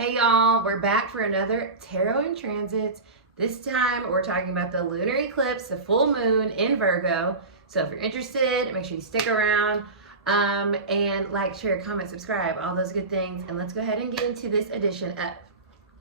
Hey y'all, we're back for another tarot and transits. This time we're talking about the lunar eclipse, the full moon in Virgo. So if you're interested, make sure you stick around and like, share, comment, subscribe, all those good things. And let's go ahead and get into this edition of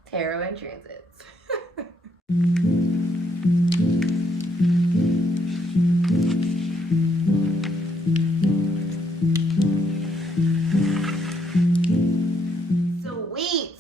Tarot and Transits.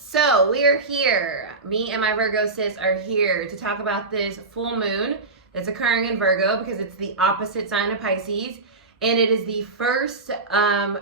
So we are here, me and my Virgo sis are here to talk about this full moon that's occurring in Virgo because it's the opposite sign of Pisces, and it is the first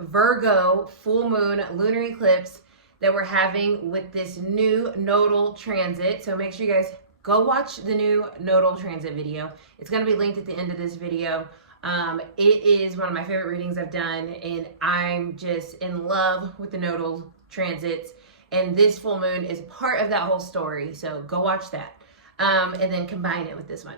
Virgo full moon lunar eclipse that we're having with this new nodal transit. So make sure you guys go watch the new nodal transit video. It's going to be linked at the end of this video. It is one of my favorite readings I've done, and I'm just in love with the nodal transits. And this full moon is part of that whole story. So go watch that and then combine it with this one.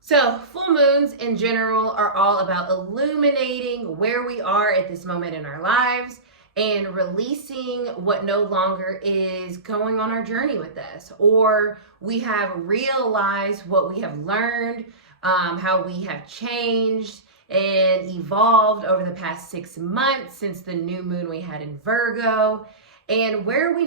So full moons in general are all about illuminating where we are at this moment in our lives and releasing what no longer is going on our journey with us. Or we have realized what we have learned, how we have changed and evolved over the past 6 months since the new moon we had in Virgo. And where are we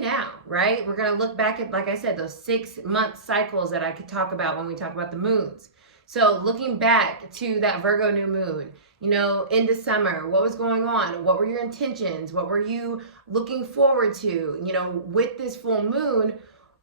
now, right? We're going to look back at, like I said, those 6-month cycles that I could talk about when we talk about the moons. So looking back to that Virgo new moon, you know, in the summer, what was going on? What were your intentions? What were you looking forward to? You know, with this full moon,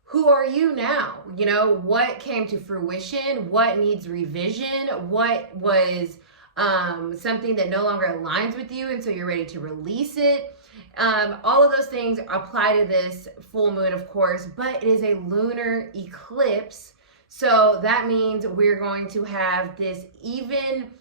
who are you now? You know, what came to fruition? What needs revision? What was something that no longer aligns with you, and so you're ready to release it? All of those things apply to this full moon, of course, but it is a lunar eclipse. So that means we're going to have this even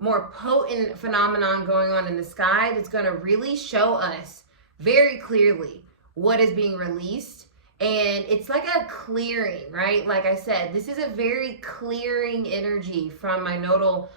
more potent phenomenon going on in the sky that's going to really show us very clearly what is being released. And it's like a clearing, right? Like I said, this is a very clearing energy from my nodal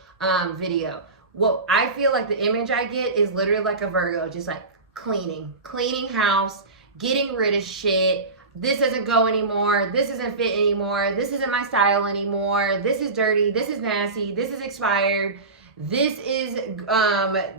video. What I feel like the image I get is literally like a Virgo, just like cleaning house, getting rid of shit. This doesn't go anymore. This doesn't fit anymore. This isn't my style anymore. This is dirty. This is nasty. This is expired. This is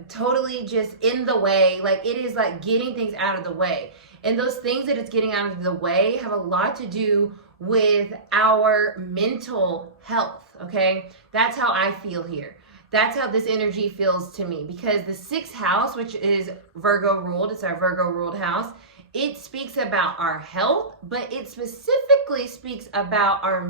totally just in the way. Like, it is like getting things out of the way. And those things that it's getting out of the way have a lot to do with our mental health, okay? That's how I feel here. That's how this energy feels to me, because the 6th house, which is Virgo ruled, it's our Virgo ruled house, it speaks about our health, but it specifically speaks about our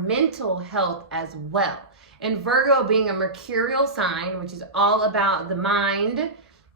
mental health as well. And Virgo being a mercurial sign, which is all about the mind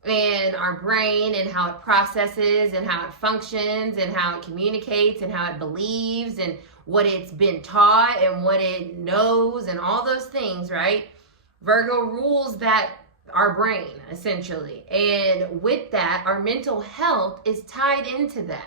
and our brain and how it processes and how it functions and how it communicates and how it believes and what it's been taught and what it knows and all those things, right? Virgo rules that, our brain, essentially. And with that, our mental health is tied into that.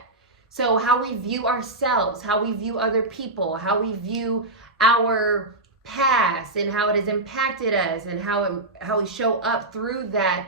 So how we view ourselves, how we view other people, how we view our past and how it has impacted us and how we show up through that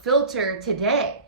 filter today.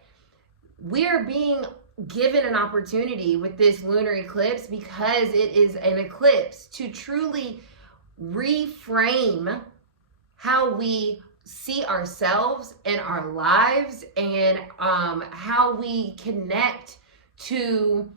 We are being given an opportunity with this lunar eclipse, because it is an eclipse, to truly reframe how we see ourselves and our lives, and how we connect to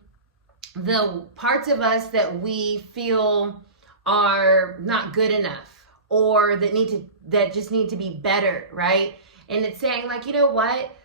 the parts of us that we feel are not good enough, or that just need to be better, right? And it's saying, like, you know what?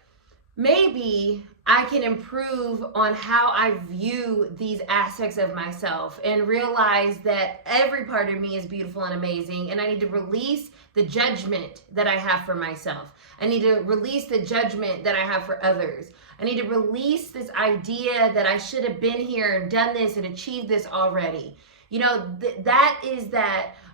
Maybe I can improve on how I view these aspects of myself and realize that every part of me is beautiful and amazing, and I need to release the judgment that I have for myself. I need to release the judgment that I have for others. I need to release this idea that I should have been here and done this and achieved this already. You know, that is that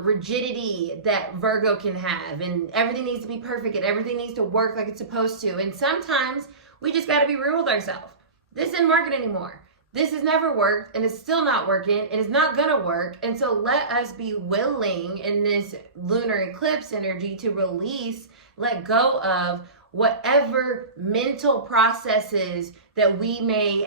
rigidity that Virgo can have, and everything needs to be perfect and everything needs to work like it's supposed to. And sometimes we just got to be real with ourselves. This isn't working anymore. This has never worked, and it's still not working, and it's not going to work. And so let us be willing in this lunar eclipse energy to release, let go of whatever mental processes that we may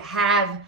have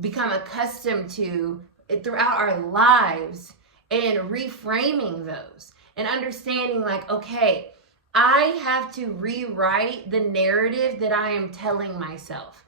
become accustomed to throughout our lives, and reframing those and understanding like, okay, I have to rewrite the narrative that I am telling myself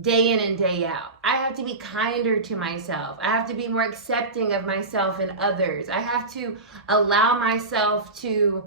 day in and day out. I have to be kinder to myself. I have to be more accepting of myself and others. I have to allow myself to,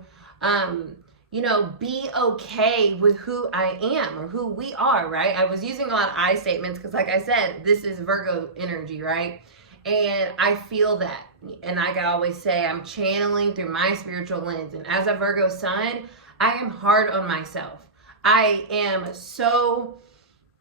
be okay with who I am or who we are, right? I was using a lot of I statements because, like I said, this is Virgo energy, right? And I feel that. And like I always say, I'm channeling through my spiritual lens. And as a Virgo sun, I am hard on myself. I am so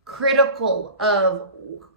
critical of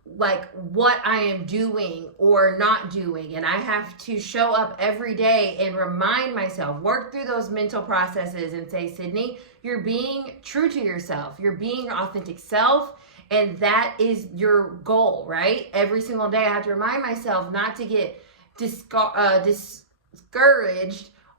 like what I am doing or not doing, and I have to show up every day and remind myself, work through those mental processes and say, Cidnee, you're being true to yourself, you're being your authentic self, and that is your goal, right? Every single day I have to remind myself not to get discouraged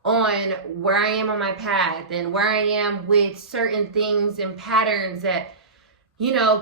on where I am on my path and where I am with certain things and patterns that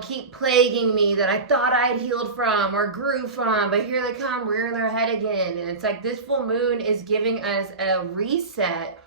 keep plaguing me that I thought I had healed from or grew from, but here they come rearing their head again. And it's like this full moon is giving us a reset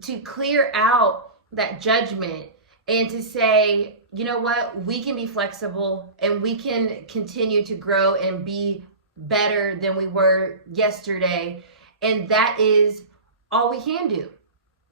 to clear out that judgment and to say, you know what, we can be flexible and we can continue to grow and be better than we were yesterday. And that is all we can do.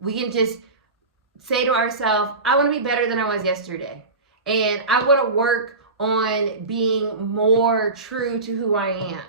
We can just say to ourselves, I want to be better than I was yesterday. And I want to work on being more true to who I am.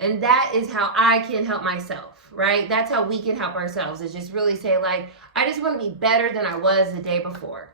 And that is how I can help myself, right? That's how we can help ourselves, is just really say like, I just want to be better than I was the day before.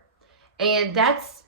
And that's,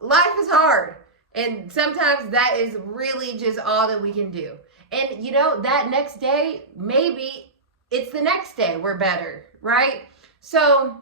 life is hard. And sometimes that is really just all that we can do. And that next day, maybe it's the next day we're better, right? So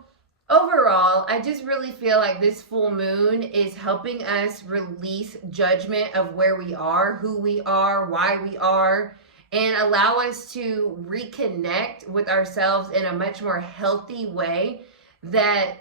overall, I just really feel like this full moon is helping us release judgment of where we are, who we are, why we are, and allow us to reconnect with ourselves in a much more healthy way that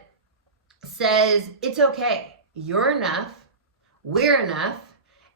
says, it's okay, you're enough, we're enough,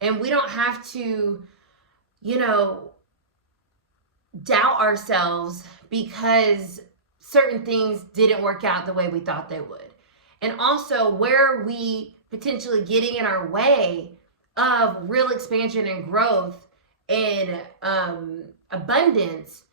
and we don't have to, doubt ourselves because certain things didn't work out the way we thought they would. And also, where are we potentially getting in our way of real expansion and growth and abundance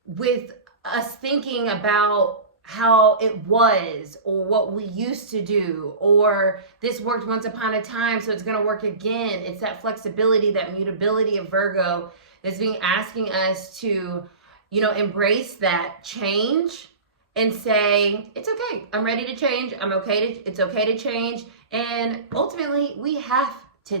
with us thinking about how it was or what we used to do, or this worked once upon a time, so it's going to work again. It's that flexibility, that mutability of Virgo that's being asking us to, embrace that change and say, it's okay. I'm ready to change. It's okay to change. And ultimately, we have to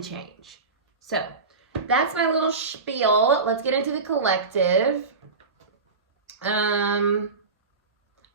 change. So that's my little spiel. Let's get into the collective. I'm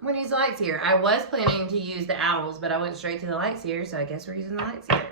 going to use the lights here. I was planning to use the owls, but I went straight to the lights here, so I guess we're using the lights here.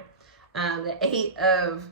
The 8 of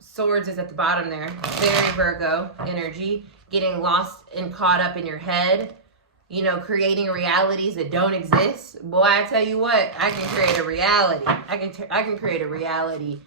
Swords is at the bottom there. Very Virgo energy. Getting lost and caught up in your head. Creating realities that don't exist. Boy, I tell you what, I can create a reality. I can create a reality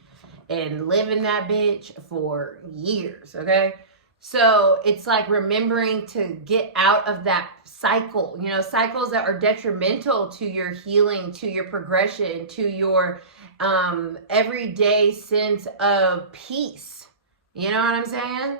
and live in that bitch for years, okay? So it's like remembering to get out of that cycle, cycles that are detrimental to your healing, to your progression, to your everyday sense of peace. You know what I'm saying?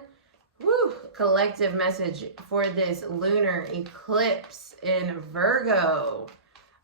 Woo! Collective message for this lunar eclipse in Virgo.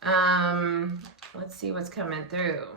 Let's see what's coming through.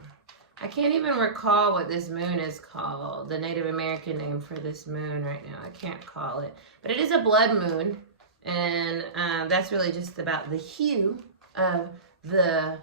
I can't even recall what this moon is called, the Native American name for this moon right now. I can't call it. But it is a blood moon, and that's really just about the hue of the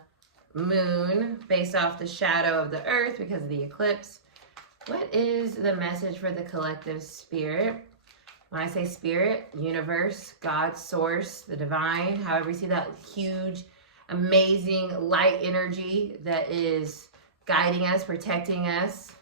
moon based off the shadow of the earth because of the eclipse. What is the message for the collective spirit? When I say spirit, universe, God, source, the divine, however you see that huge, amazing light energy that is guiding us, protecting us,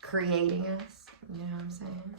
creating us. You know what I'm saying?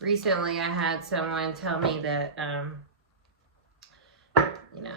Recently, I had someone tell me that, I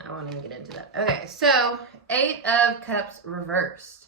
won't even get into that. Okay, so 8 of Cups reversed.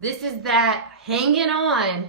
This is that hanging on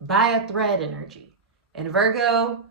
by a thread energy. And Virgo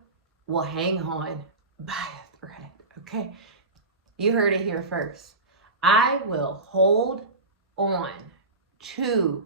will hang on by a thread, okay? You heard it here first. I will hold on to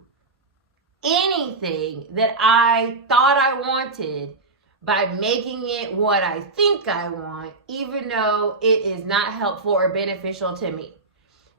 anything that I thought I wanted by making it what I think I want, even though it is not helpful or beneficial to me.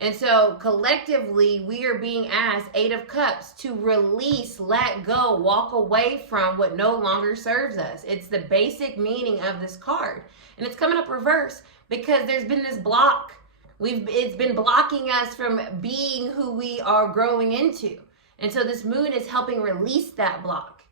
And so collectively, we are being asked, Eight of Cups, to release, let go, walk away from what no longer serves us. It's the basic meaning of this card. And it's coming up reverse because there's been this block. It's been blocking us from being who we are growing into. And so this moon is helping release that block.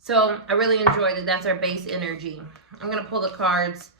So I really enjoyed it. That's our base energy. I'm going to pull the cards.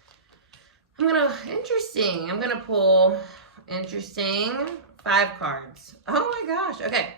I'm going to pull, interesting, 5 cards. Oh my gosh. Okay.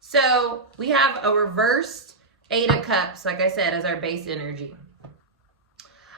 So we have a reversed Eight of Cups, like I said, as our base energy.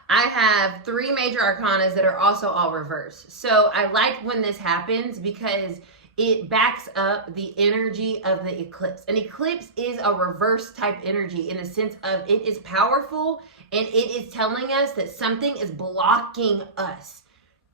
I have 3 major arcanas that are also all reversed. So I like when this happens because it backs up the energy of the eclipse. An eclipse is a reverse type energy in the sense of it is powerful and it is telling us that something is blocking us.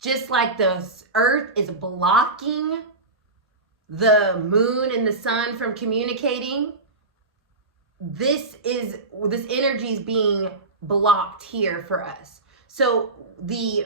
Just like the earth is blocking the moon and the sun from communicating, this energy is being blocked here for us. So the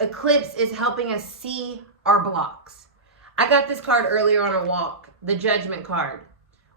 eclipse is helping us see our blocks. I got this card earlier on a walk, the Judgment card.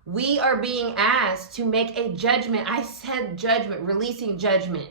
We are being asked to make a judgment. I said judgment, releasing judgment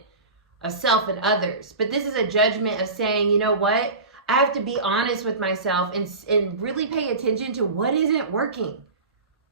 of self and others. But this is a judgment of saying, you know what? I have to be honest with myself and really pay attention to what isn't working.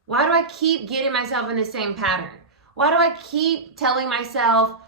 Why do I keep getting myself in the same pattern? Why do I keep telling myself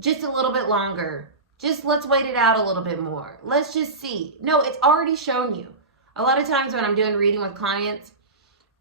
just a little bit longer? Just let's wait it out a little bit more. Let's just see. No, it's already shown you. A lot of times when I'm doing reading with clients,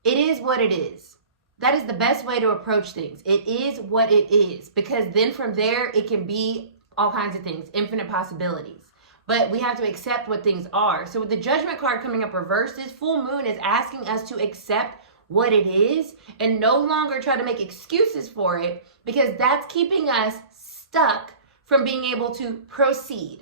it is what it is. That is the best way to approach things. It is what it is, because then from there, it can be all kinds of things, infinite possibilities. But we have to accept what things are. So with the Judgment card coming up reversed, this full moon is asking us to accept what it is and no longer try to make excuses for it, because that's keeping us stuck from being able to proceed,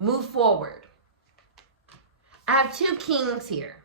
move forward. I have 2 kings here,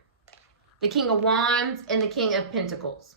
the King of Wands and the King of Pentacles.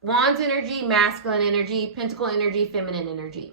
Wands energy, masculine energy, Pentacle energy, feminine energy.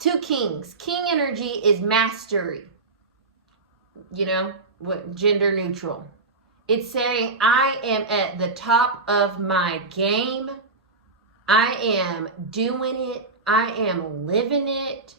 2 kings. King energy is mastery. You know, what, gender neutral. It's saying I am at the top of my game. I am doing it. I am living it.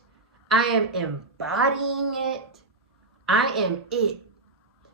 I am embodying it. I am it.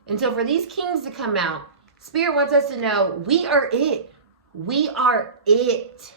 And so for these kings to come out, Spirit wants us to know we are it. We are it.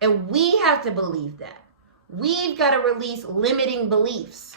And we have to believe that. We've got to release limiting beliefs,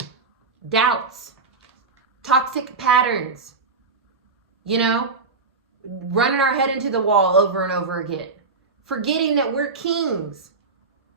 doubts, toxic patterns, you know, running our head into the wall over and over again, forgetting that we're kings,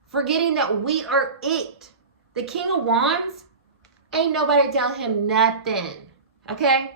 forgetting that we are it. The King of Wands, ain't nobody tell him nothing, okay?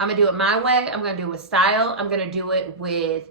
I'm going to do it my way. I'm going to do it with style. I'm going to do it with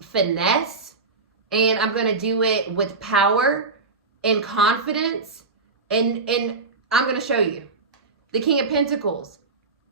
finesse. And I'm going to do it with power and confidence. And I'm going to show you. The King of Pentacles,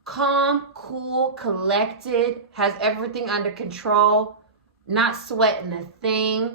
calm, cool, collected, has everything under control, not sweating a thing,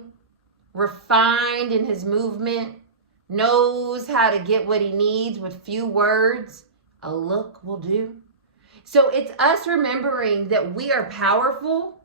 refined in his movement, knows how to get what he needs with few words. A look will do. So it's us remembering that we are powerful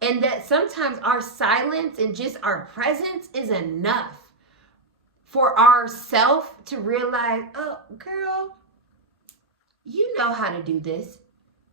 and that sometimes our silence and just our presence is enough for ourself to realize, oh, girl, you know how to do this.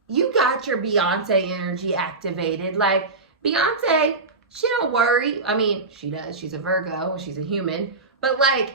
You got your Beyonce energy activated. Like, Beyonce, she don't worry. I mean, she does. She's a Virgo. She's a human. But like,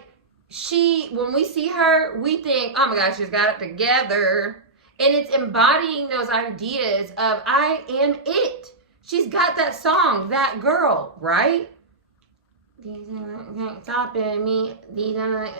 when we see her, we think, oh my gosh, she's got it together. And it's embodying those ideas of I am it. She's got that song, That Girl, right? These ain't stopping me. These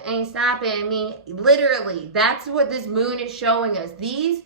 ain't stopping me. Literally, that's what this moon is showing us. These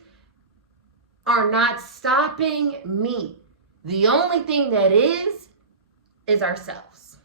are not stopping me. The only thing that is is ourselves,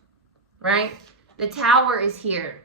right? The Tower is here.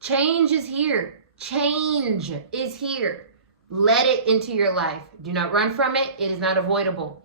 Change is here. Change is here. Let it into your life. Do not run from it. It is not avoidable.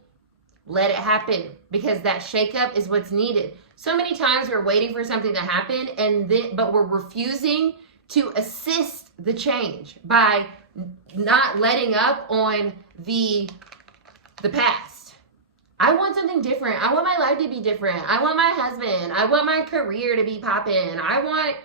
Let it happen, because that shakeup is what's needed. So many times we're waiting for something to happen, but we're refusing to assist the change by not letting up on the past. I want something different. I want my life to be different. I want my husband. I want my career to be popping. I want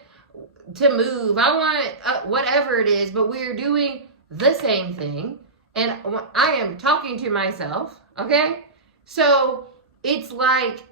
to move. I want whatever it is, but we're doing the same thing. And I am talking to myself, okay? So it's like,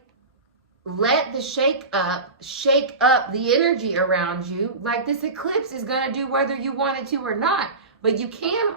let the shake up the energy around you. Like this eclipse is going to do whether you want it to or not. But you can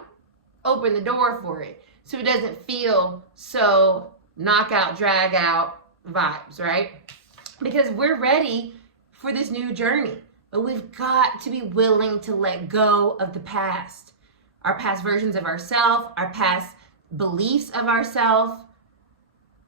open the door for it so it doesn't feel so knockout, drag out vibes, right? Because we're ready for this new journey. But we've got to be willing to let go of the past. Our past versions of ourselves, our past beliefs of ourselves,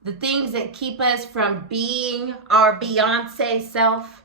the things that keep us from being our Beyonce self,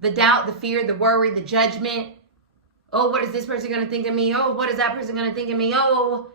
the doubt, the fear, the worry, the judgment. Oh, what is this person going to think of me? Oh, what is that person going to think of me? Oh,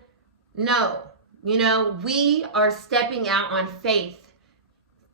no. You know, we are stepping out on faith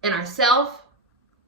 in ourselves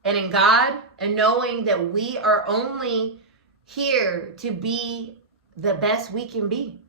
and in God, and knowing that we are only here to be the best we can be.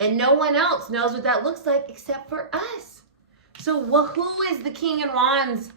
And no one else knows what that looks like except for us. So who is the King of Wands,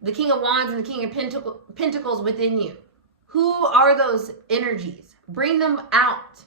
the King of Wands and the King of Pentacles within you? Who are those energies? Bring them out.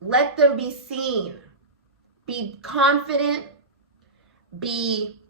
Let them be seen. Be confident. Be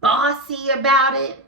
bossy about it.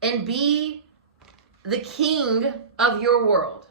And be the king of your world,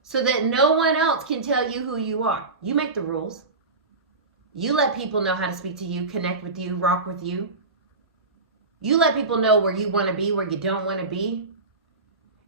so that no one else can tell you who you are. You make the rules. You let people know how to speak to you, connect with you, rock with you. You let people know where you want to be, where you don't want to be.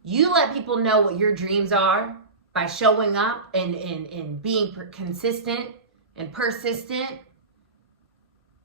You let people know what your dreams are by showing up and being consistent and persistent.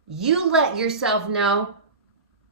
You let yourself know,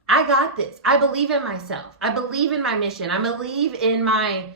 I got this. I believe in myself. I believe in my mission. I believe in my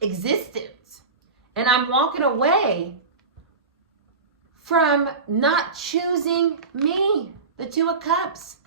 existence. And I'm walking away from not choosing me, the Two of Cups.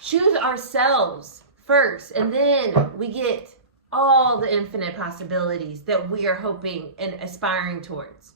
Choose ourselves first, and then we get all the infinite possibilities that we are hoping and aspiring towards.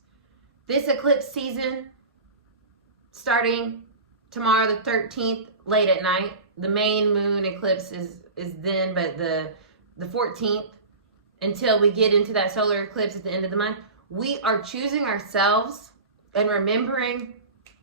This eclipse season, starting tomorrow the 13th, late at night. The main moon eclipse is then, but the 14th, until we get into that solar eclipse at the end of the month. We are choosing ourselves and remembering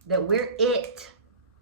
that we're it.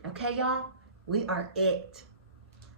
Okay, y'all? We are it.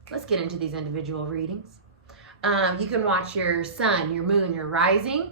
Let's get into these individual readings. You can watch your sun, your moon, your rising,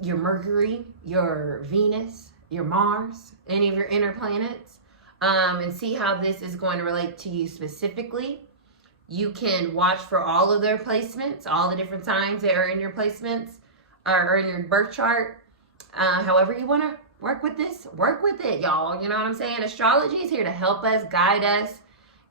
your Mercury, your Venus, your Mars, any of your inner planets, and see how this is going to relate to you specifically. You can watch for all of their placements, all the different signs that are in your placements or in your birth chart. However you want to work with this, work with it, y'all. You know what I'm saying? Astrology is here to help us, guide us,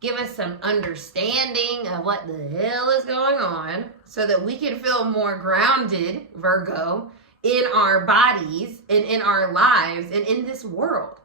give us some understanding of what the hell is going on so that we can feel more grounded, Virgo, in our bodies and in our lives and in this world.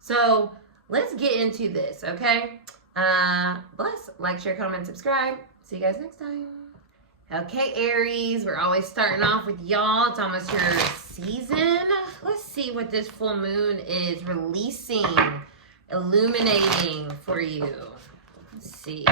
So let's get into this, okay? Bless, like, share, comment, subscribe. See you guys next time. Okay, Aries, we're always starting off with y'all. It's almost your season. Let's see what this full moon is releasing, illuminating for you. Let's see.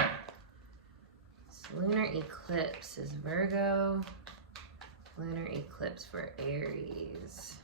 This lunar eclipse is Virgo. Lunar eclipse for Aries.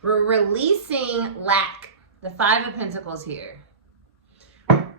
We're releasing lack. The Five of Pentacles here.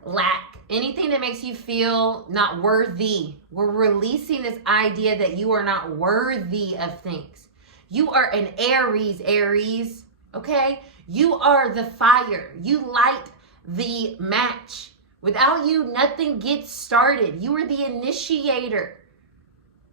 Lack. Anything that makes you feel not worthy. We're releasing this idea that you are not worthy of things. You are an Aries, Aries. Okay? You are the fire. You light the match. Without you, nothing gets started. You are the initiator.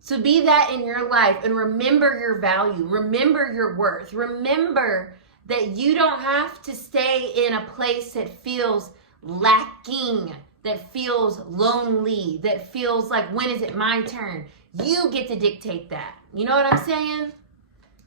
So be that in your life and remember your value. Remember your worth. Remember that you don't have to stay in a place that feels lacking, that feels lonely, that feels like, when is it my turn? You get to dictate that. You know what I'm saying?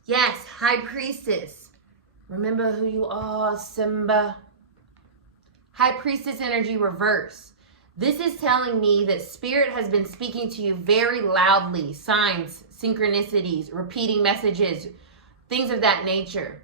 Yes, High Priestess. Remember who you are, Simba. High Priestess energy reverse. This is telling me that Spirit has been speaking to you very loudly. Signs, synchronicities, repeating messages, things of that nature.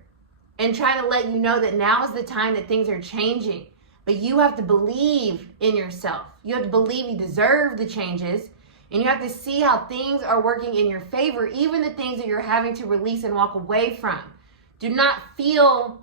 And trying to let you know that now is the time that things are changing. But you have to believe in yourself. You have to believe you deserve the changes. And you have to see how things are working in your favor, even the things that you're having to release and walk away from. Do not feel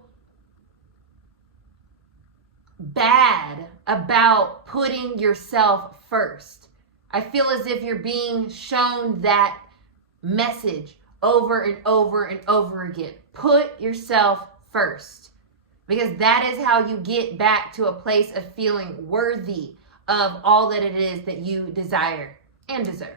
bad about putting yourself first. I feel as if you're being shown that message over and over and over again. Put yourself first, because that is how you get back to a place of feeling worthy of all that it is that you desire and deserve.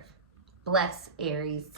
Bless, Aries.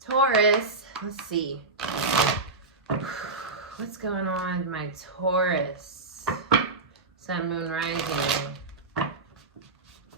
Taurus, let's see. What's going on with my Taurus? Sun, moon, rising,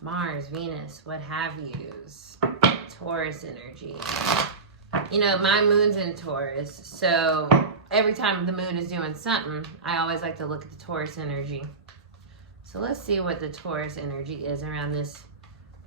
Mars, Venus, what have yous. Taurus energy. You know, my moon's in Taurus, so every time the moon is doing something, I always like to look at the Taurus energy. So let's see what the Taurus energy is around this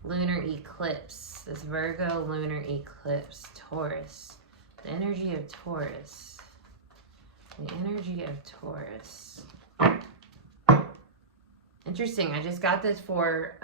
lunar eclipse. This Virgo lunar eclipse. Taurus. The energy of Taurus. The energy of Taurus. Interesting. I just got this for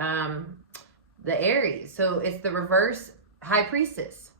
the Aries. So it's the reverse High Priestess.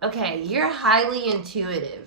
Okay, you're highly intuitive,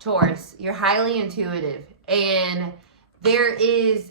Taurus. You're highly intuitive. And there is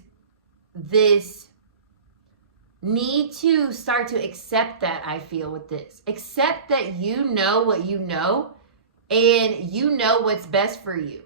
this need to start to accept that, I feel, with this. Accept that you know what you know, and you know what's best for you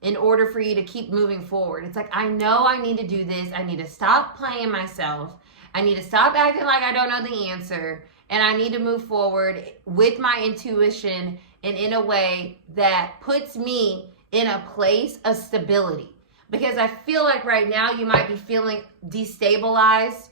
in order for you to keep moving forward. It's like, I know I need to do this. I need to stop playing myself. I need to stop acting like I don't know the answer. And I need to move forward with my intuition and in a way that puts me in a place of stability. Because I feel like right now you might be feeling destabilized,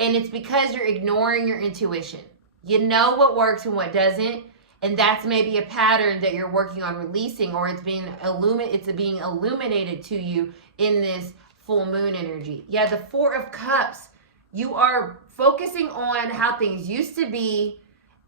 and it's because you're ignoring your intuition. You know what works and what doesn't, and that's maybe a pattern that you're working on releasing, or it's being illuminated to you in this full moon energy. Yeah, the Four of Cups. You are focusing on how things used to be,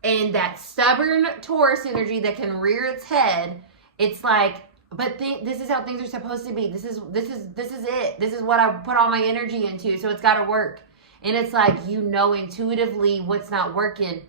and that stubborn Taurus energy that can rear its head. It's like, but this is how things are supposed to be. This is it. This is what I put all my energy into, so it's got to work. And it's like, you know intuitively what's not working.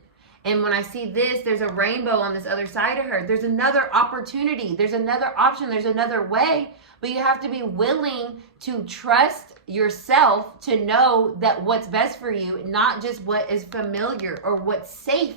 And when I see this, there's a rainbow on this other side of her. There's another opportunity. There's another option. There's another way. But you have to be willing to trust yourself to know that what's best for you, not just what is familiar or what's safe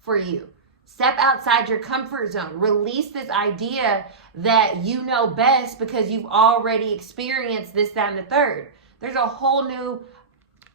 for you. Step outside your comfort zone. Release this idea that you know best because you've already experienced this, that, and the third. There's a whole new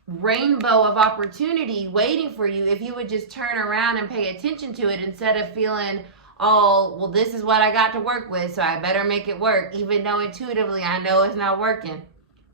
rainbow of opportunity waiting for you if you would just turn around and pay attention to it instead of feeling, oh, well, this is what I got to work with, so I better make it work, even though intuitively I know it's not working.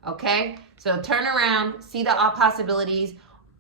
Okay? So turn around, see the possibilities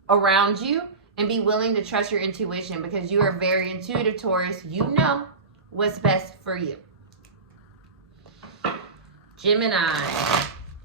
around you, and be willing to trust your intuition, because you are very intuitive, Taurus. You know what's best for you. Gemini.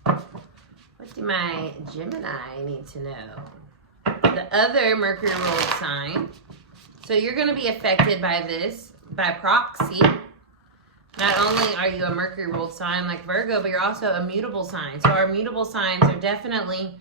What do my Gemini need to know? The other Mercury ruled sign. So you're going to be affected by this by proxy. Not only are you a Mercury ruled sign like Virgo, but you're also a mutable sign. So our mutable signs are definitely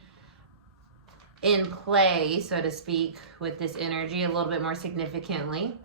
in play, so to speak, with this energy a little bit more significantly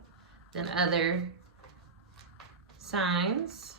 than other signs.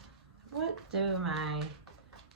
What do my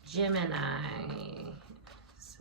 Gemini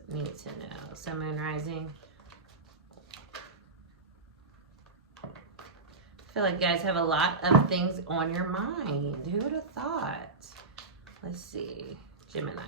need to know? Sun, moon, rising. I feel like you guys have a lot of things on your mind. Who would have thought? Let's see. Gemini.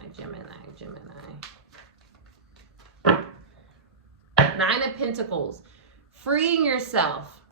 Nine of Pentacles. freeing yourself.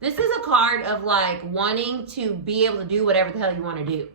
This is a card of like wanting to be able to do whatever the hell you want to do.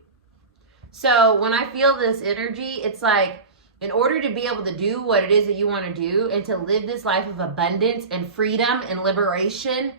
So when I feel this energy, it's like in order to be able to do what it is that you want to do and to live this life of abundance and freedom and liberation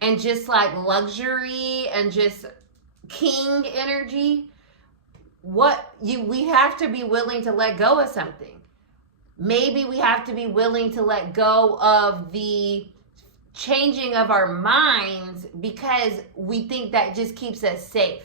and just like luxury and just king energy, we have to be willing to let go of something. Maybe we have to be willing to let go of the changing of our minds because we think that just keeps us safe.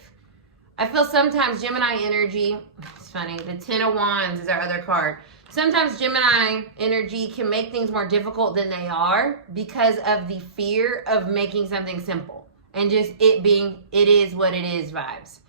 I feel sometimes Gemini energy, it's funny, the 10 of Wands is our other card. Sometimes Gemini energy can make things more difficult than they are because of the fear of making something simple and just it being, it is what it is vibes.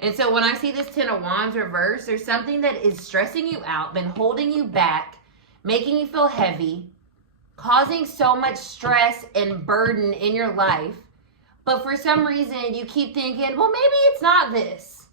And so when I see this 10 of Wands reverse, there's something that is stressing you out, been holding you back, making you feel heavy, causing so much stress and burden in your life. But for some reason, you keep thinking, well, maybe it's not this.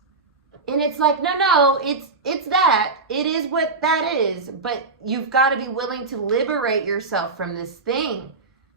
And it's like, no, it's that. It is what that is. But you've got to be willing to liberate yourself from this thing.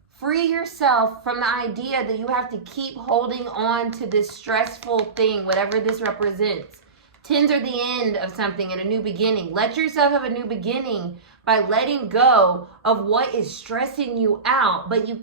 Free yourself from the idea that you have to keep holding on to this stressful thing, whatever this represents. Tens are the end of something and a new beginning. Let yourself have a new beginning by letting go of what is stressing you out, but you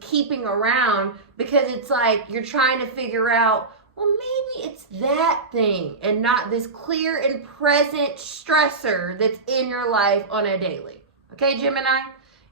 keeping around because it's like you're trying to figure out, well, maybe it's that thing and not this clear and present stressor that's in your life on a daily. Okay, Gemini?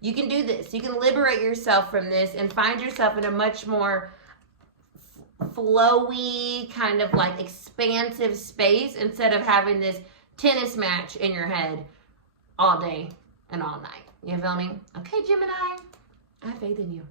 You can do this. You can liberate yourself from this and find yourself in a much more flowy, kind of like expansive space instead of having this tennis match in your head all day and all night. You feel me? Okay, Gemini, I have faith in you.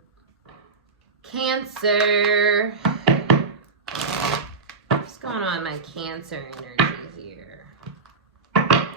Cancer. What's going on with my Cancer energy here?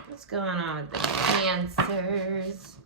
What's going on with the Cancers?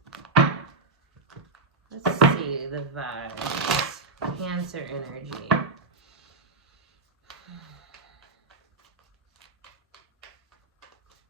Let's see the vibes. Cancer energy.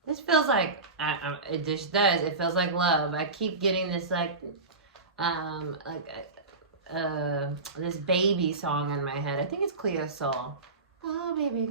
This feels like, it just does. It feels like love. I keep getting this this baby song in my head. I think it's Cleo Soul. Oh baby,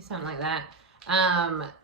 something like that.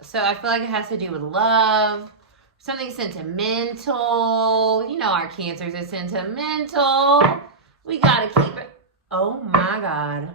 So I feel like it has to do with love, something sentimental. You know our Cancers are sentimental. We gotta keep it. Oh my God.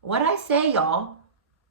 What'd I say, y'all?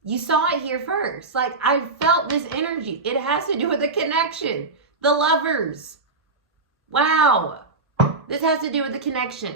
You saw it here first. Like, I felt this energy. It has to do with the connection. The lovers. Wow. This has to do with the connection.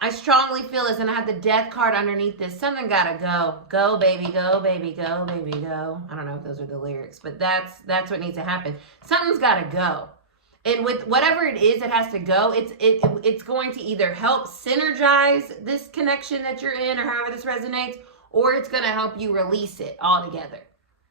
I strongly feel this, and I have the death card underneath this. Something gotta go. Go, baby, go, baby, go, baby, go. I don't know if those are the lyrics, but that's what needs to happen. Something's gotta go. And with whatever it is that has to go, it's going to either help synergize this connection that you're in or however this resonates, or it's going to help you release it altogether.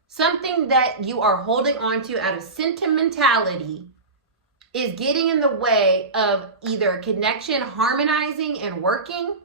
Something that you are holding on to out of sentimentality is getting in the way of either a connection harmonizing and working,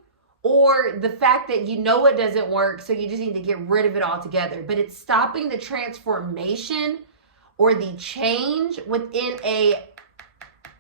or the fact that you know it doesn't work, so you just need to get rid of it altogether. But it's stopping the transformation or the change within a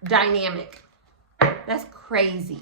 dynamic. That's crazy.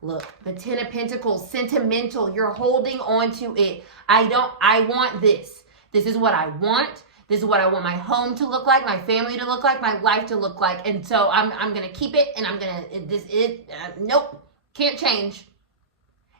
Look, the 10 of Pentacles, sentimental. You're holding on to it. I want this. This is what I want. This is what I want my home to look like, my family to look like, my life to look like. And so I'm going to keep it, and I'm going to, nope, can't change.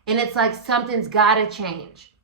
And it's like something's got to change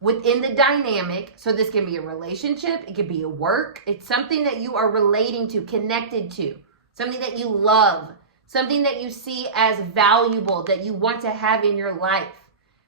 within the dynamic. So this can be a relationship. It could be a work. It's something that you are relating to, connected to, something that you love. Something that you see as valuable, that you want to have in your life.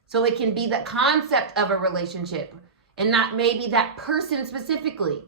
So it can be the concept of a relationship and not maybe that person specifically.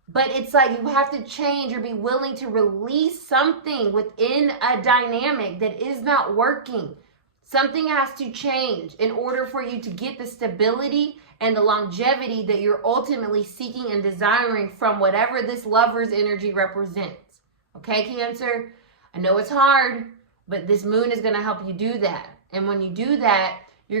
But it's like you have to change or be willing to release something within a dynamic that is not working. Something has to change in order for you to get the stability and the longevity that you're ultimately seeking and desiring from whatever this lover's energy represents. Okay, Cancer? I know it's hard, but this moon is going to help you do that. And when you do that, you're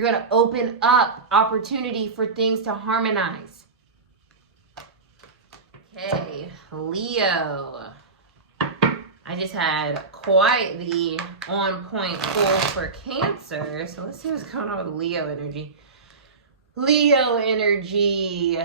going to open up opportunity for things to harmonize. Okay, Leo. I just had quite the on-point pull for Cancer. So let's see what's going on with Leo energy. Leo energy.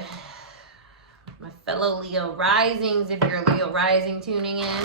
My fellow Leo risings, if you're a Leo rising tuning in.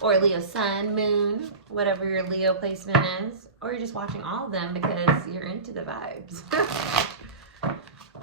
Or Leo sun, moon, whatever your Leo placement is. Or you're just watching all of them because you're into the vibes.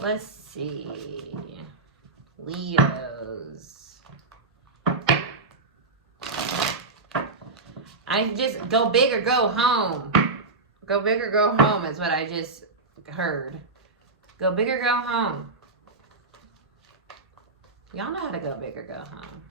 Let's see. Leos. I just go big or go home. Go big or go home is what I just heard. Go big or go home. Y'all know how to go big or go home.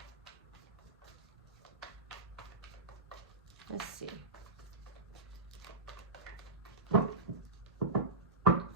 Let's see.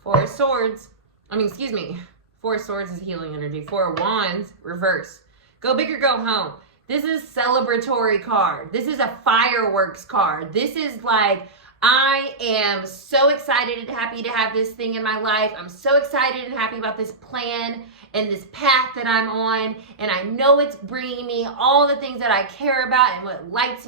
Four of Swords. Excuse me. Four of Swords is healing energy. Four of Wands, reverse. Go big or go home. This is celebratory card. This is a fireworks card. This is like, I am so excited and happy to have this thing in my life. I'm so excited and happy about this plan and this path that I'm on. And I know it's bringing me all the things that I care about and what lights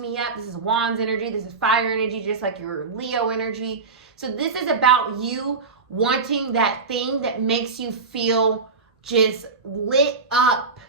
me up. This is Wands energy. This is fire energy, just like your Leo energy. So this is about you wanting that thing that makes you feel just lit up.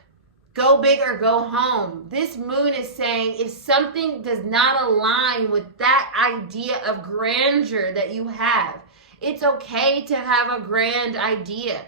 Go big or go home. This moon is saying if something does not align with that idea of grandeur that you have, it's okay to have a grand idea.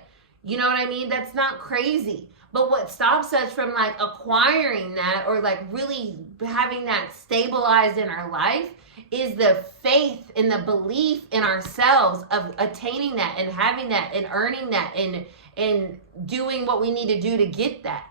You know what I mean? That's not crazy. But what stops us from like acquiring that or like really having that stabilized in our life is the faith and the belief in ourselves of attaining that and having that and earning that and doing what we need to do to get that.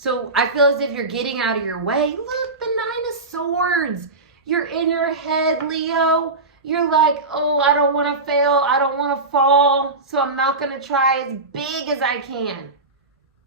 So I feel as if you're getting out of your way. Look, the Nine of Swords. You're in your head, Leo. You're like, oh, I don't want to fail. I don't want to fall. So I'm not going to try as big as I can.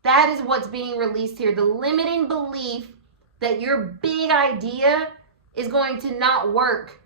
That is what's being released here. The limiting belief that your big idea is going to not work.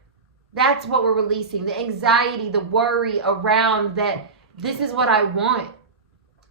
That's what we're releasing. The anxiety, the worry around that this is what I want.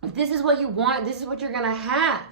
If this is what you want, this is what you're going to have.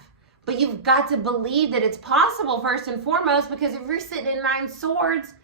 But you've got to believe that it's possible first and foremost, because if you're sitting in Nine Swords,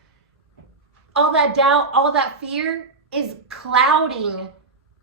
all that doubt, all that fear is clouding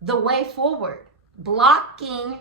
the way forward, blocking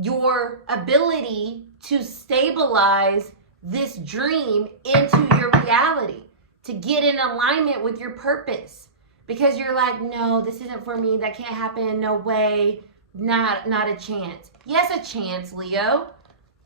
your ability to stabilize this dream into your reality, to get in alignment with your purpose. Because you're like, no, this isn't for me. That can't happen. No way. Not a chance. Yes, a chance, Leo.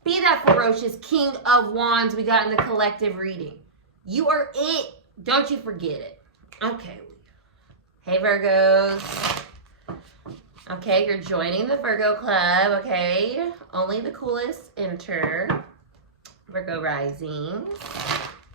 Be that ferocious King of Wands we got in the collective reading. You are it. Don't you forget it. Okay. Hey, Virgos. Okay, you're joining the Virgo club, okay? Only the coolest enter. Virgo risings.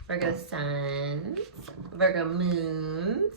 Virgo suns. Virgo moons.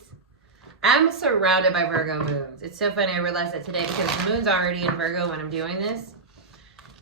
I'm surrounded by Virgo moons. It's so funny I realized that today because the moon's already in Virgo when I'm doing this.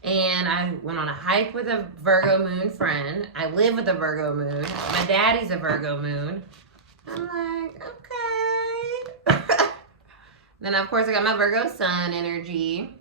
And I went on a hike with a Virgo moon friend. I live with a Virgo moon. My daddy's a Virgo moon. I'm like, okay. Then, of course, I got my Virgo sun energy.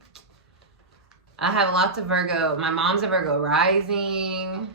I have lots of Virgo. My mom's a Virgo rising.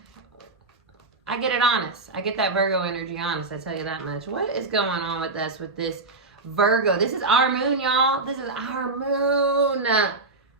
I get it honest. I get that Virgo energy honest. I tell you that much. What is going on with us with this Virgo? This is our moon, y'all. This is our moon.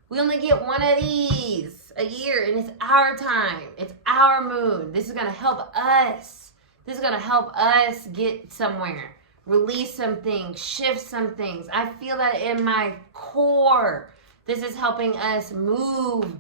We only get one of these a year, and it's our time. It's our moon. This is going to help us. This is going to help us get somewhere. Release some things. Shift some things. I feel that in my core. This is helping us move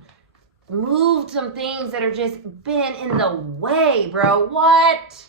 some things that are just been in the way, bro. What?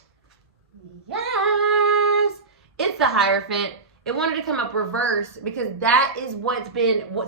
Yes. It's the Hierophant. It wanted to come up reverse because that is what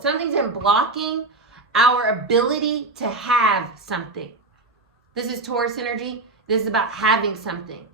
something's been blocking our ability to have something. This is Taurus energy. This is about having something.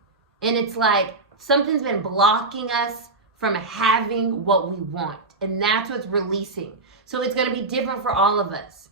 And it's like something's been blocking us from having what we want. And that's what's releasing. So it's going to be different for all of us.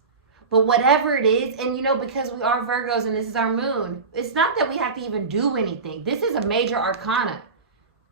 But whatever it is, and because we are Virgos and this is our moon, it's not that we have to even do anything. This is a major arcana.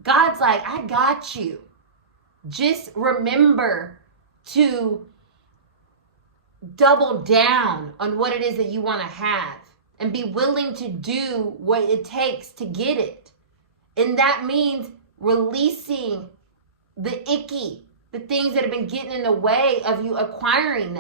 God's like, I got you. Just remember to double down on what it is that you want to have. and be willing to do what it takes to get it. And that means releasing the icky, the things that have been getting in the way of you acquiring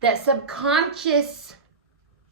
that subconscious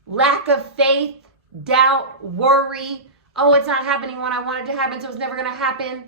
lack of faith, doubt, worry. Oh, it's not happening when I want it to happen, so it's never going to happen.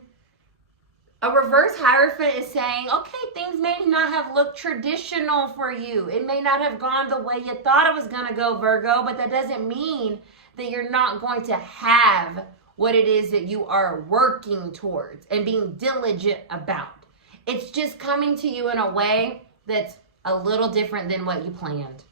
A reverse Hierophant is saying, okay, things may not have looked traditional for you. It may not have gone the way you thought it was going to go, Virgo, but that doesn't mean that you're not going to have what it is that you are working towards and being diligent about. It's just coming to you in a way that's a little different than what you planned.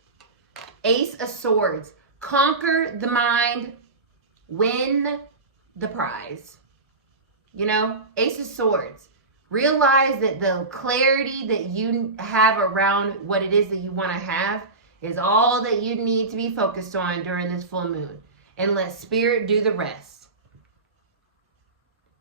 Ace of Swords. Conquer the mind. Win the prize. You know, Ace of Swords. Realize that the clarity that you have around what it is that you want to have is all that you need to be focused on during this full moon. And let Spirit do the rest.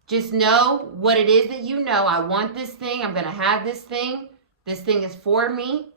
Just know what it is that you know. I want this thing. I'm going to have this thing. This thing is for me.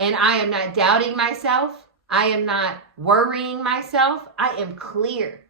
And I am not doubting myself. I am not worrying myself. I am clear.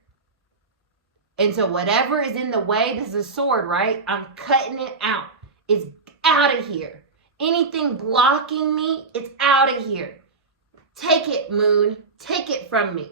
And so whatever is in the way, this is a sword, right? I'm cutting it out. It's out of here. Anything blocking me, it's out of here. Take it, moon. Take it from me.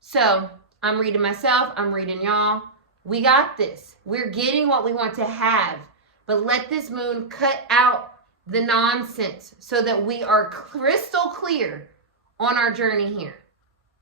So I'm reading myself. I'm reading y'all. We got this. We're getting what we want to have. But let this moon cut out the nonsense so that we are crystal clear on our journey here.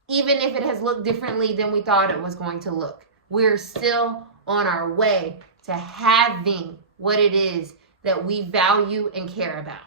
Even if it has looked differently than we thought it was going to look. We're still on our way to having what it is that we value and care about.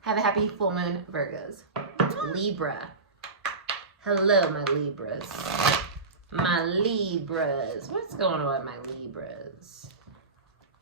Have a happy full moon, Virgos. Libra. Hello, my Libras. My Libras. What's going on with my Libras?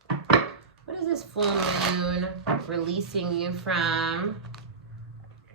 What is this full moon releasing you from?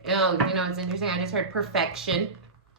Oh, you know, it's interesting. I just heard perfection.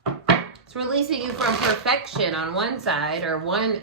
It's releasing you from perfection on one side or one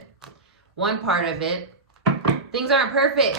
part of it. Things aren't perfect.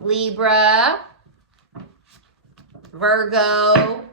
Libra, Virgo,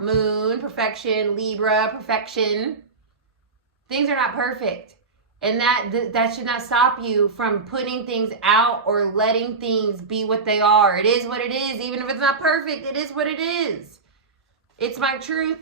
moon, perfection, Libra, perfection. Things are not perfect. And that should not stop you from putting things out or letting things be what they are. It is what it is. Even if it's not perfect, it is what it is. It's my truth.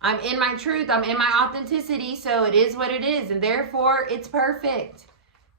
I'm in my truth. I'm in my authenticity. So it is what it is. And therefore, it's perfect.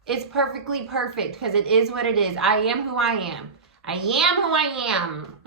It's perfectly perfect because it is what it is. I am who I am. I am who I am.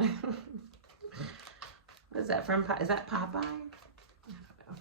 What is that from? Is that Popeye? I don't know.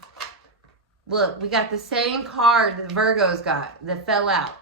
Look, we got the same card that Virgo's got that fell out.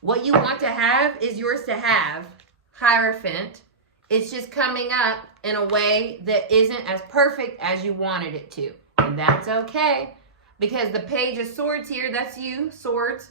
What you want to have is yours to have. Hierophant. It's just coming up in a way that isn't as perfect as you wanted it to. And that's okay. Because the Page of Swords here, that's you, Swords,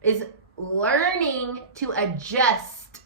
is learning to adjust.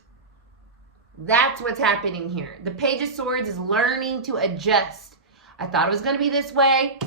That's what's happening here. The Page of Swords is learning to adjust. I thought it was going to be this way.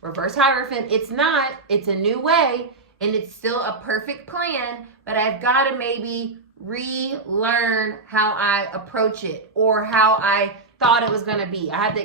Reverse Hierophant. It's not. It's a new way. And it's still a perfect plan. But I've got to maybe relearn how I approach it or how I thought it was going to be. I have to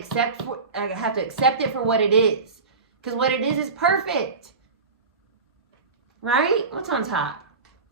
accept it for what it is. Because what it is perfect. Right? What's on top?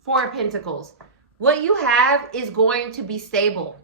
Four of Pentacles. What you have is going to be stable.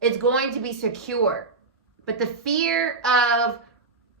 It's going to be secure. But the fear of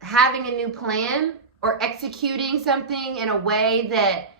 having a new plan or executing something in a way that,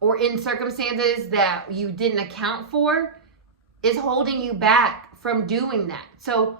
or in circumstances that you didn't account for, is holding you back from doing that. So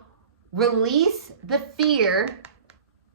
release the fear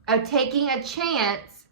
of taking a chance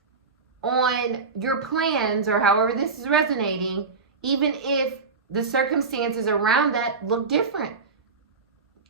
on your plans or however this is resonating, even if the circumstances around that look different.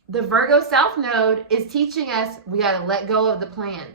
The Virgo South Node is teaching us we got to let go of the plan.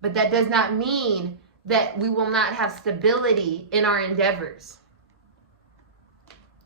But that does not mean that we will not have stability in our endeavors.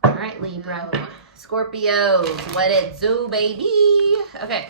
All right, Libra. Scorpios, what it do, baby? Okay.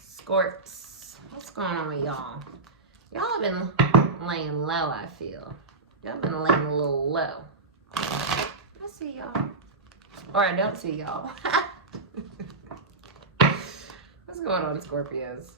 Scorps. What's going on with y'all? Y'all have been laying low, I feel. Y'all been laying a little low. I see y'all. Or I don't see y'all. What's going on, Scorpios?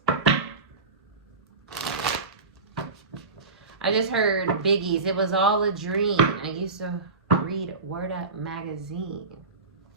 I just heard Biggie's It Was All a Dream. I used to read Word Up magazine.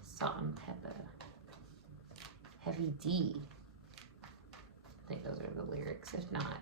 Salt and Pepper. Heavy D. I think those are the lyrics. If not,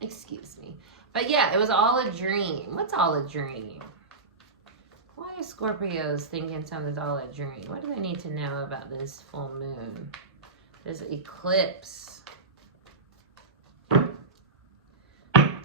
excuse me. But yeah, it was all a dream. What's all a dream? Why are Scorpios thinking something's all a dream? What do they need to know about this full moon? This eclipse.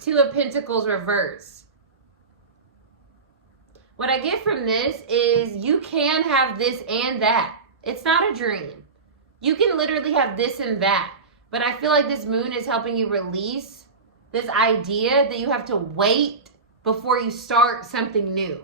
Two of Pentacles reverse. What I get from this is you can have this and that. It's not a dream. You can literally have this and that. But I feel like this moon is helping you release this idea that you have to wait before you start something new.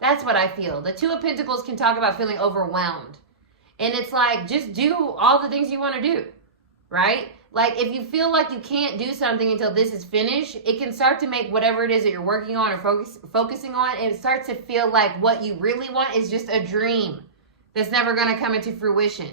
That's what I feel. The Two of Pentacles can talk about feeling overwhelmed. And it's like, just do all the things you want to do, right? Like, if you feel like you can't do something until this is finished, it can start to make whatever it is that you're working on or focusing on, it starts to feel like what you really want is just a dream that's never going to come into fruition.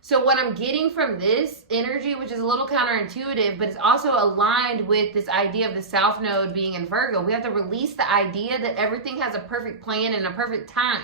So what I'm getting from this energy, which is a little counterintuitive, but it's also aligned with this idea of the South Node being in Virgo. We have to release the idea that everything has a perfect plan and a perfect time.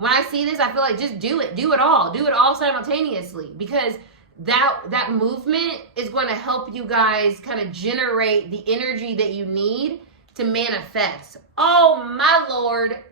When I see this, I feel like just do it. Do it all. Do it all simultaneously. Because that movement is going to help you guys kind of generate the energy that you need to manifest. Oh, my Lord.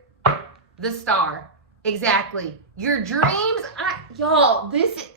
The star. Exactly. Your dreams, y'all, this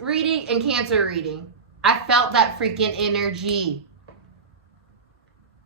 reading and Cancer reading, I felt that freaking energy.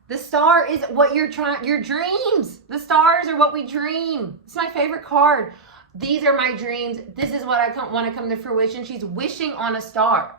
The star is what you're trying, your dreams. The stars are what we dream. It's my favorite card. These are my dreams. This is what I want to come to fruition. She's wishing on a star.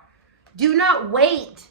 Do not wait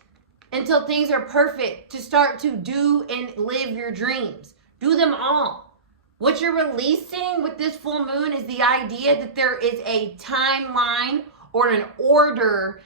until things are perfect to start to do and live your dreams. Do them all. What you're releasing with this full moon is the idea that there is a timeline or an order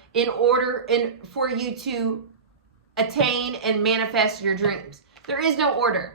for you to attain and manifest your dreams. There is no order.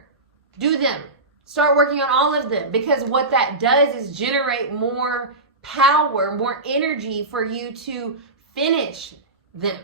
Do them. Start working on all of them, because what that does is generate more power, more energy for you to finish them.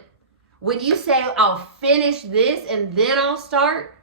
When you say, I'll finish this and then I'll start,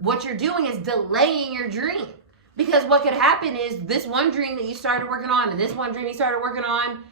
what you're doing is delaying your dream. Because what could happen is this one dream that you started working on and this one dream you started working on,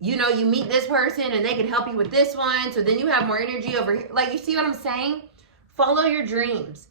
you know, you meet this person and they can help you with this one. So then you have more energy over here. Like, you see what I'm saying? Follow your dreams.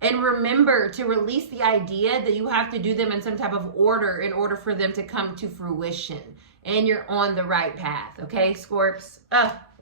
And remember to release the idea that you have to do them in some type of order in order for them to come to fruition. And you're on the right path. Okay, Scorps?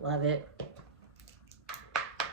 Love it.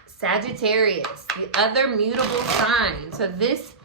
Sagittarius, the other mutable sign. So this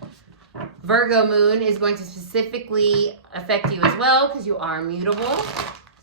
Virgo moon is going to specifically affect you as well because you are mutable.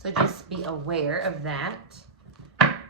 So just be aware of that.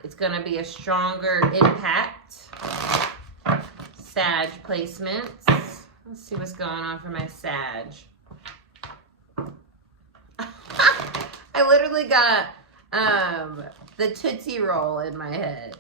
It's going to be a stronger impact. Sag placements. Let's see what's going on for my Sag. I literally got the Tootsie Roll in my head.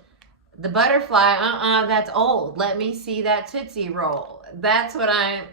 The butterfly, that's old. Let me see that Tootsie Roll. That's what I'm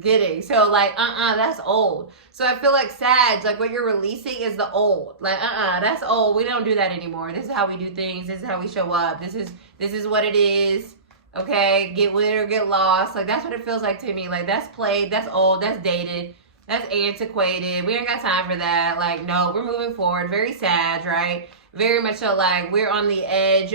getting. So like, that's old. So I feel like Sag, like what you're releasing is the old. Like, that's old. We don't do that anymore. This is how we do things. This is how we show up. This is what it is. Okay, get with it or get lost. Like, that's what it feels like to me. Like, that's played, that's old, that's dated, that's antiquated. We ain't got time for that. Like, no, we're moving forward. Very Sag, right? Very much so, like, we're on the edge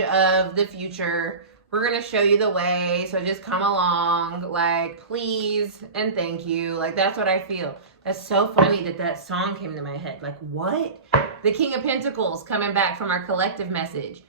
of the future. We're going to show you the way, so just come along. Like, please and thank you. Like, that's what I feel. That's so funny that that song came to my head. Like, what? The King of Pentacles coming back from our collective message.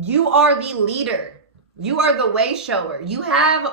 You are the leader. You are the way shower. You have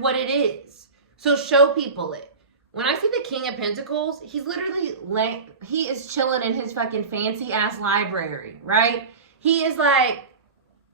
what it is. So show people it. When I see the King of Pentacles, he's literally like, he is chilling in his fucking fancy ass library, right? He is like,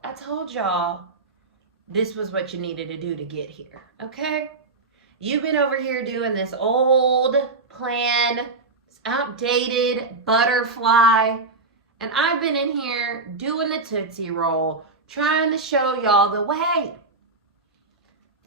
I told y'all this was what you needed to do to get here, okay? You've been over here doing this old plan, this outdated butterfly, and I've been in here doing the Tootsie Roll, trying to show y'all the way.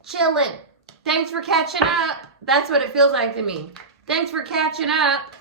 Chilling. Thanks for catching up. That's what it feels like to me. Thanks for catching up.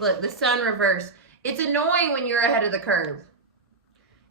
Look, the sun reverse. It's annoying when you're ahead of the curve.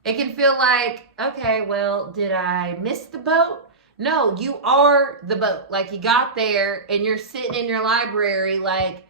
It can feel like, okay, well, did I miss the boat? No, you are the boat. Like, you got there and you're sitting in your library like,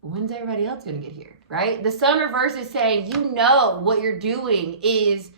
when's everybody else going to get here, right? The sun reverse is saying, you know what you're doing is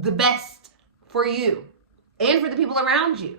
the best for you and for the people around you.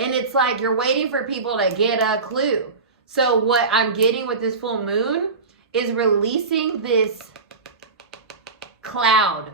And it's like you're waiting for people to get a clue. So what I'm getting with this full moon is releasing this cloud.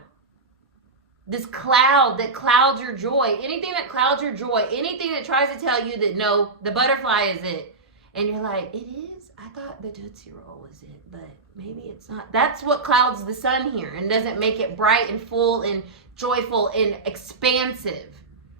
This cloud that clouds your joy. Anything that clouds your joy. Anything that tries to tell you that, no, the butterfly is it. And you're like, it is? I thought the Tootsie Roll was it, but maybe it's not. That's what clouds the sun here and doesn't make it bright and full and joyful and expansive,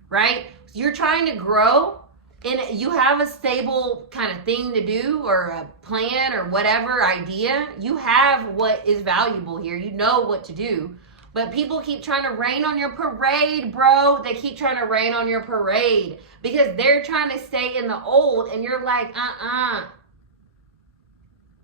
right? You're trying to grow and you have a stable kind of thing to do or a plan or whatever idea. You have what is valuable here. You know what to do. But people keep trying to rain on your parade, bro. They keep trying to rain on your parade because they're trying to stay in the old and you're like,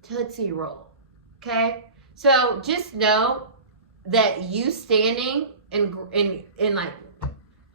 Tootsie Roll, okay? So just know that you standing in like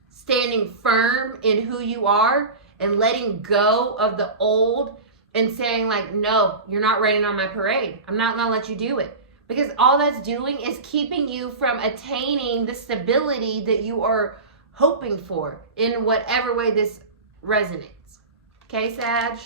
standing firm in who you are and letting go of the old and saying like, no, you're not raining on my parade. I'm not gonna let you do it. Because all that's doing is keeping you from attaining the stability that you are hoping for in whatever way this resonates. Okay, Sag?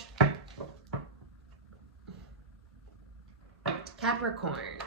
Capricorn.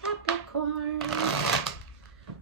Capricorn.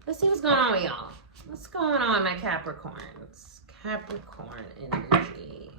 Let's see what's going on with y'all. What's going on, my Capricorns? Capricorn energy.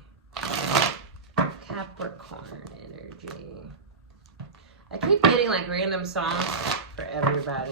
Capricorn energy. I keep getting like random songs for everybody.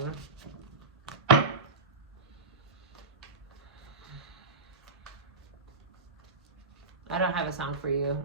I don't have a song for you.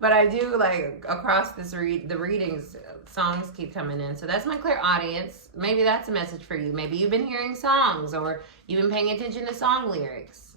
But I do, like, across this the readings, songs keep coming in. So that's my clairaudience. Maybe that's a message for you. Maybe you've been hearing songs or you've been paying attention to song lyrics.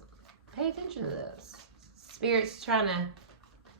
Pay attention to those. Spirit's trying to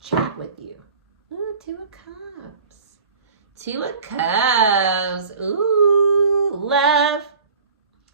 chat with you. Ooh, Two of Cups. Two of Cups. Ooh, love.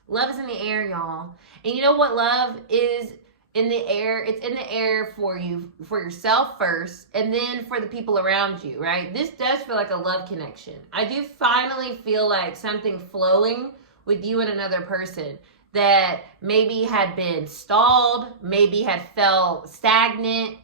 Love is in the air, y'all. And you know what love is in the air? It's in the air for you, for yourself first, and then for the people around you, right? This does feel like a love connection. I do finally feel like something flowing with you and another person that maybe had been stalled, maybe had felt stagnant,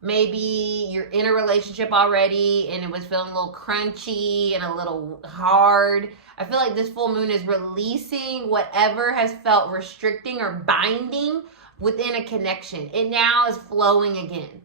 maybe you're in a relationship already and it was feeling a little crunchy and a little hard. I feel like this full moon is releasing whatever has felt restricting or binding within a connection. It now is flowing again.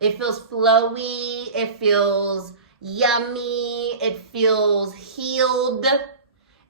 It feels flowy. It feels yummy. It feels healed.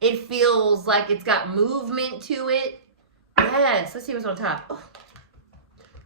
It feels like it's got movement to it. Yes, let's see what's on top. Oh.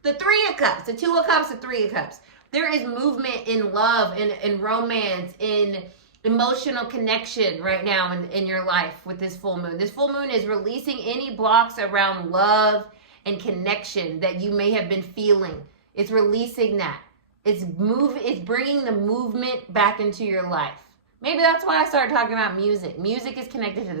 The Three of Cups, the Two of Cups, the Three of Cups. There is movement in love, in romance, in emotional connection right now in your life with this full moon. This full moon is releasing any blocks around love and connection that you may have been feeling. It's releasing that. It's bringing the movement back into your life. Maybe that's why I started talking about music. Music is connected to the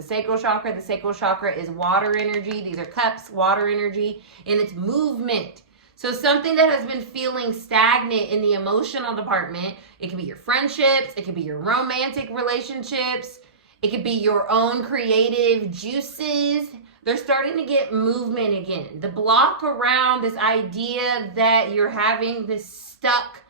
sacral chakra. The sacral chakra is water energy. These are cups, water energy, and it's movement. So something that has been feeling stagnant in the emotional department, it could be your friendships, it could be your romantic relationships, it could be your own creative juices. They're starting to get movement again. The block around this idea that you're having this stuck,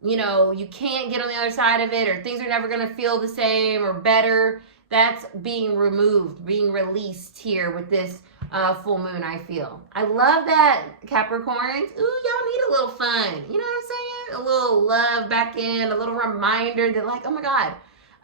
you can't get on the other side of it, or things are never going to feel the same or better, that's being removed, being released here with this full moon, I feel. I love that, Capricorns. Ooh, y'all need a little fun. You know what I'm saying? A little love back in, a little reminder that like, oh my God,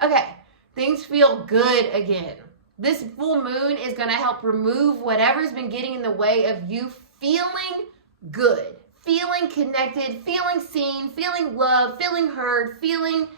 okay, things feel good again. This full moon is going to help remove whatever's been getting in the way of you feeling good, feeling connected, feeling seen, feeling loved, feeling heard, feeling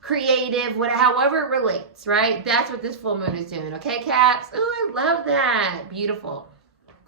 creative, however it relates, right? That's what this full moon is doing. Okay, Caps? Ooh, I love that. Beautiful.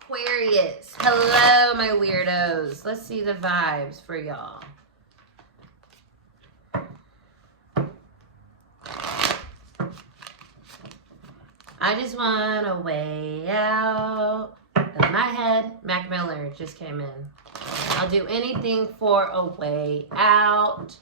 Aquarius. Hello, my weirdos. Let's see the vibes for y'all. I just want a way out of my head. Mac Miller just came in. I'll do anything for a way out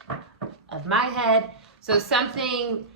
of my head. So something,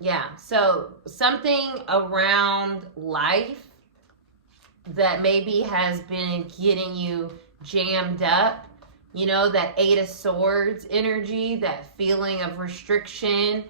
yeah. So something around life that maybe has been getting you jammed up. You know, that 8 of Swords energy, that feeling of restriction,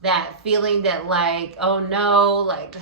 that feeling that like, oh no, like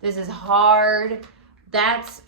this is hard. That's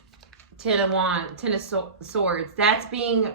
10 of Swords. That's being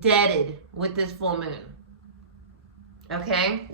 deaded with this full moon. Okay?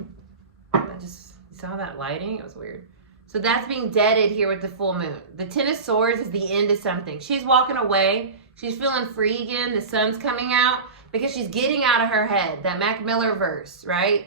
You saw that lighting? It was weird. So that's being deaded here with the full moon. The 10 of Swords is the end of something. She's walking away. She's feeling free again. The sun's coming out because she's getting out of her head. That Mac Miller verse, right?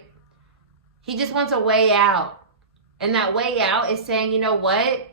He just wants a way out. And that way out is saying, you know what?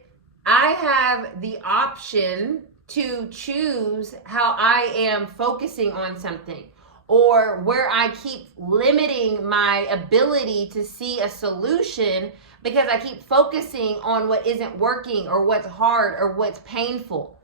I have the option to choose how I am focusing on something, or where I keep limiting my ability to see a solution because I keep focusing on what isn't working or what's hard or what's painful.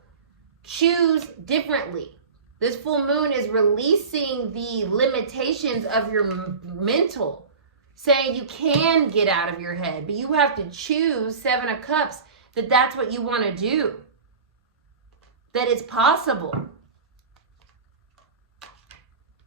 Choose differently. This full moon is releasing the limitations of your mental, saying you can get out of your head, but you have to choose, 7 of Cups, that that's what you want to do. That it's possible.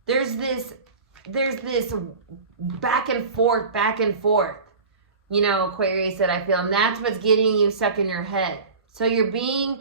There's this back and forth. You know, Aquarius, that I feel, and that's what's getting you stuck in your head. So you're being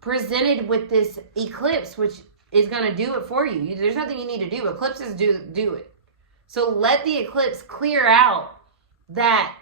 presented with this eclipse, which is going to do it for you. There's nothing you need to do. Eclipses do it. So let the eclipse clear out that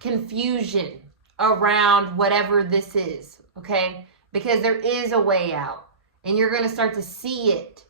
confusion around whatever this is, okay? Because there is a way out, and you're going to start to see it.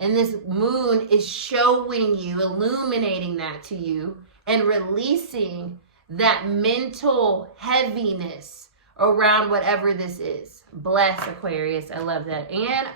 And this moon is showing you, illuminating that to you, and releasing that mental heaviness around whatever this is. Bless, Aquarius. I love that. And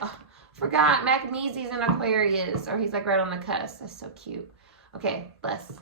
forgot, Mac Meezy's in Aquarius, or he's like right on the cusp. That's so cute. Okay, bless.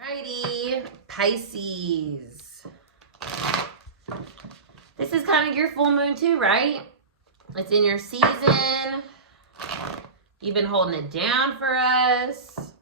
Alrighty, Pisces. This is kind of your full moon too, right? It's in your season. You've been holding it down for us.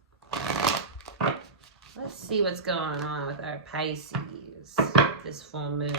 Let's see what's going on with our Pisces this full moon.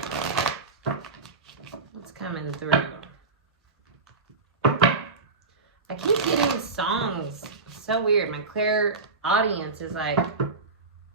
What's coming through? I keep getting songs. It's so weird. My clear audience is like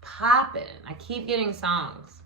popping. I keep getting songs.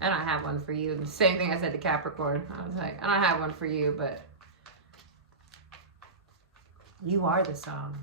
I don't have one for you. The same thing I said to Capricorn. I was like, I don't have one for you, but you are the song.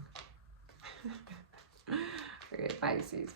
Okay, Pisces.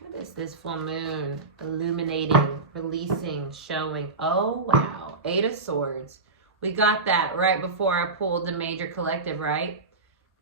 What is this full moon illuminating, releasing, showing? Oh, wow. 8 of Swords. We got that right before I pulled the major collective, right?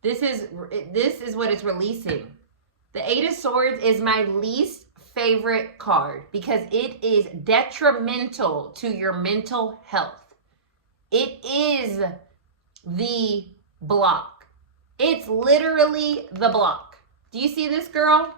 This is what it's releasing. The 8 of Swords is my least favorite card because it is detrimental to your mental health. It is the block. It's literally the block. Do you see this girl?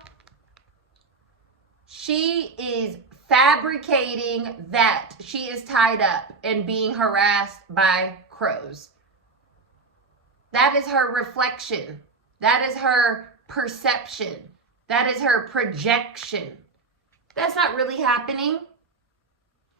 She is fabricating that she is tied up and being harassed by crows. That is her reflection. That is her perception. That is her projection. That's not really happening.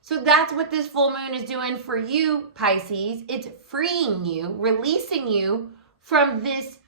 So that's what this full moon is doing for you, Pisces. It's freeing you, releasing you from this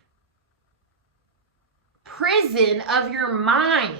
prison of your mind.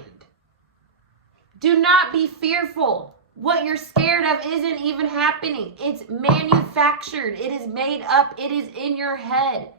Do not be fearful. What you're scared of isn't even happening. It's manufactured. It is made up. It is in your head.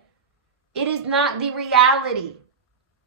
It is not the reality.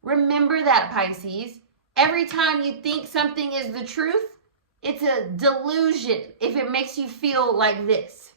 Remember that, Pisces. Every time you think something is the truth, it's a delusion if it makes you feel like this.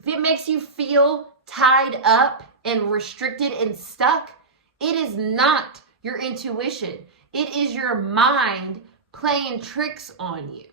If it makes you feel tied up and restricted and stuck, it is not your intuition. It is your mind playing tricks on you.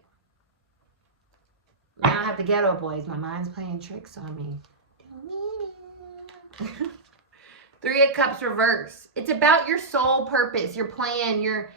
Now I have the ghetto boys. My mind's playing tricks on me. Three of Cups reverse. It's about your soul purpose, your plan, your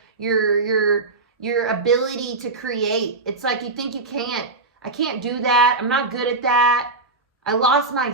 ability to create. It's like you think you can't. I can't do that. I'm not good at that. I lost my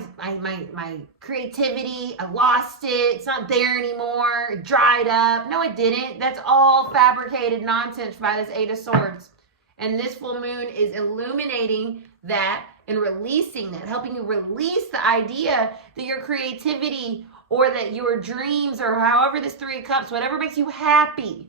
creativity. I lost it. It's not there anymore. It dried up. No, it didn't. That's all fabricated nonsense by this Eight of Swords. And this full moon is illuminating that and releasing that, helping you release the idea that your creativity or that your dreams or however this Three of Cups, whatever makes you happy,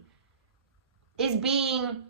is being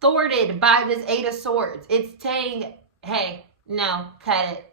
thwarted by this Eight of Swords. It's saying, hey, no, cut it.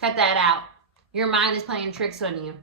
Cut that out. Your mind is playing tricks on you.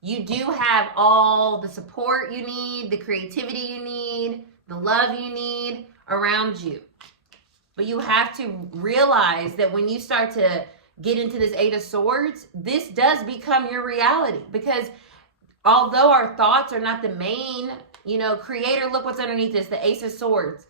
You do have all the support you need, the creativity you need, the love you need around you. But you have to realize that when you start to get into this Eight of Swords, this does become your reality. Because although our thoughts are not the main, creator, look what's underneath this, the Ace of Swords.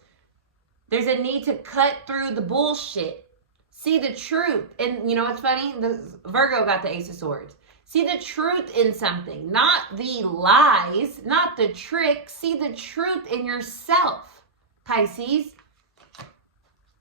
There's a need to cut through the bullshit. See the truth. And you know what's funny? The Virgo got the Ace of Swords. See the truth in something. Not the lies. Not the tricks. See the truth in yourself, Pisces.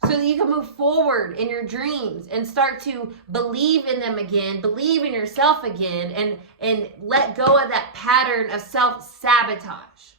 So that you can move forward in your dreams and start to believe in them again. Believe in yourself again. And let go of that pattern of self-sabotage.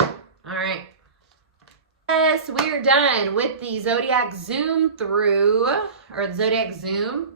All right. Yes, we're done with the Zodiac Zoom through, or the Zodiac Zoom.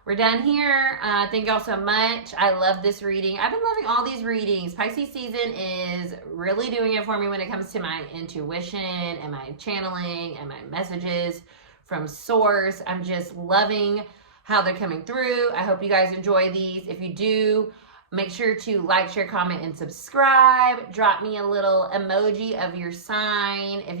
We're done here. Thank y'all so much. I love this reading. I've been loving all these readings. Pisces season is really doing it for me when it comes to my intuition and my channeling and my messages from source. I'm just loving how they're coming through. I hope you guys enjoy these. If you do, make sure to like, share, comment, and subscribe. Drop me a little emoji of your sign if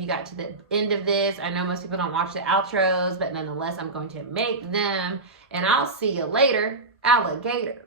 you got to the end of this. I know most people don't watch the outros, but nonetheless, I'm going to make them. And I'll see you later, alligator.